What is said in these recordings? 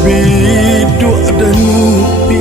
Biduk dan ngupi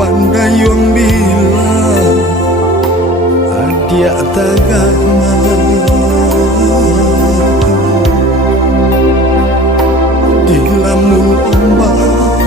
pandai yang bilang adia tagama di lamun ombak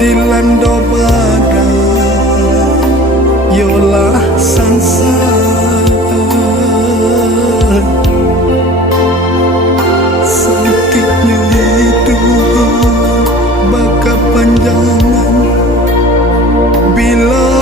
dilanda badai yolah sansar sakitnya hidup baka panjangan bila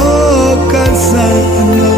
kasana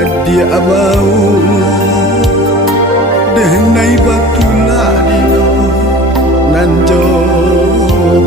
adia baula denai batula dio nanjo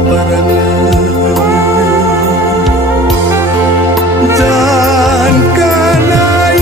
barangan dan kanai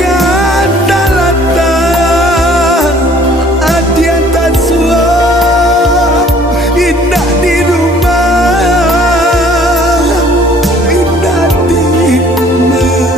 katalata adia tasua indah di rumah indah di rumah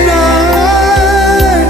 denai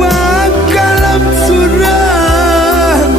bakalam surang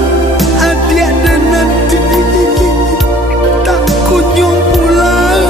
adia dan nanti tak kunjung pulang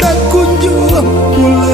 tak kunjung pulang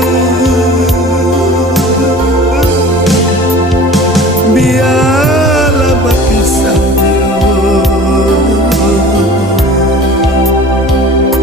biarlah berpisah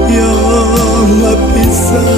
yang berpisah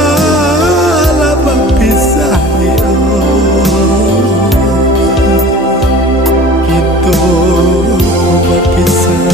biarlah berpisah kita berpisah.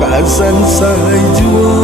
Kasan sai juo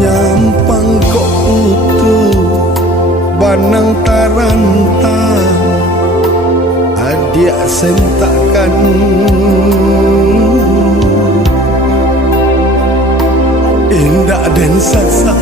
nyampang kok utuh banang tarantang adia sentakan indah dan sasa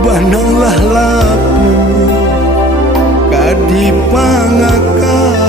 bananglah lapu kadi pangakan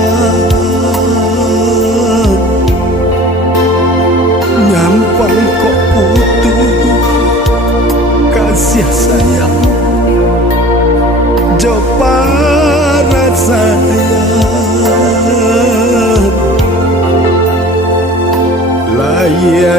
nyampang kok putuh kasih sayang jo para sayang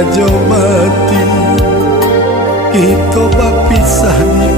jomati kita bapisah di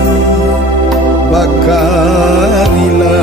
bakarila